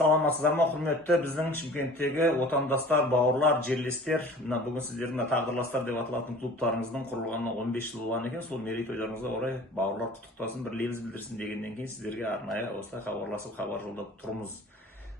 Саламатсыздар ма, құрметті біздің Шымкенттегі отандастар, бауырлар, жерлестер. Мына бүгін сіздердің тағдырластар деп аталатын клубтарыңыздың құрылғанына 15 жыл болған екен. Сол мерейтойларыңызға орай бауырлар құттықтасын, бір лебіз білдірсін дегеннен кейін сіздерге арнайы осылай хабарласып, хабар жолдап тұрмыз.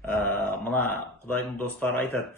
Мына Құдайдың достары айтады,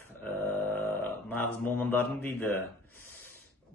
нағыз момындардың дейді,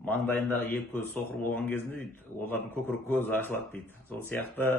маңдайындағы екі көз соқыр болған кезінде дейді, олардың көкірек көзі ашылады дейді. Сол сияқты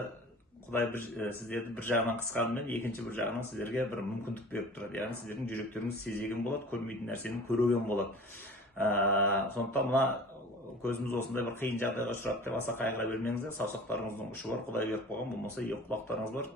Құдай сіздерді бір жағынан қысқанымен, екінші бір жағынан сіздерге бір мүмкіндік беріп тұрады. Яғни сіздердің жүректеріңіз сезеген болады, көрмейтін нәрсені көрген болады. Сондықтан мына көзіміз осындай бір қиын жағдайға ұшырады деп аса қайғыра бермеңіздер. Саусақтарыңыздың ұшы бар, Құдай беріп қойған, болмаса екі құлақтарыңыз бар.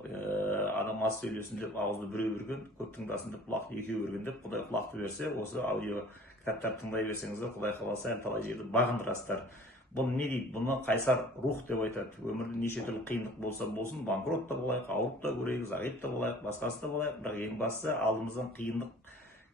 Адам аз сөйлесін деп ауызды біреу берген, көп тыңдасын деп құлақты екеу берген деп, Құдай құлақты берсе, осы аудио кітаптарды тыңдай берсеңіздер, Құдай қаласа талай жерді бағындырасыздар. Бұны не дейді? Бұны қайсар рух деп айтады. Өмірде неше түрлі қиындық болса болсын, банкрот та болайық, ауырып та көрейік, зағип та болайық, басқасы да болайық, бірақ ең бастысы алдымыздан қиындық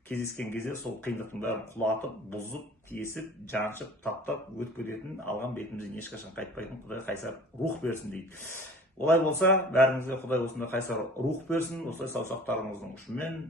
кездескен кезде сол қиындықтың бәрін құлатып, бұзып, тесіп, жаншып, таптап өтіп кететін, алған бетімізден ешқашан қайтпайтын Құдай қайсар рух берсін дейді. Олай болса, бәріңізге Құдай осындай қайсар рух берсін, осылай саусақтарыңыздың ұшымен,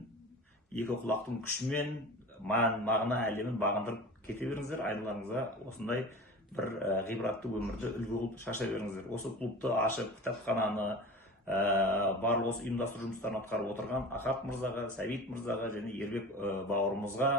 екі құлақтың күшімен, мағына әлемін бағындырып кете беріңіздер, айналаңызға осындай бір ғибратты өмірді үлгі қылып шаша беріңіздер. Осы клубты ашып, кітапхананы, барлық осы ұйымдастыру жұмыстарын атқарып отырған Ахат мырзаға, Сәбит мырзаға және Ербек бауырымызға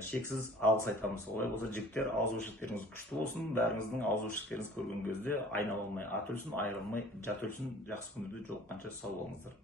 шексіз алғыс айтамыз. Олай болса, жігіттер, ауызбіршіліктеріңіз күшті болсын, бәріңіздің ауызбіршіліктеріңіз көрген кезде айналмай ат өлсін, айырылмай жат өлсін, жақсы күндерде жолыққанша сау болыңыздар.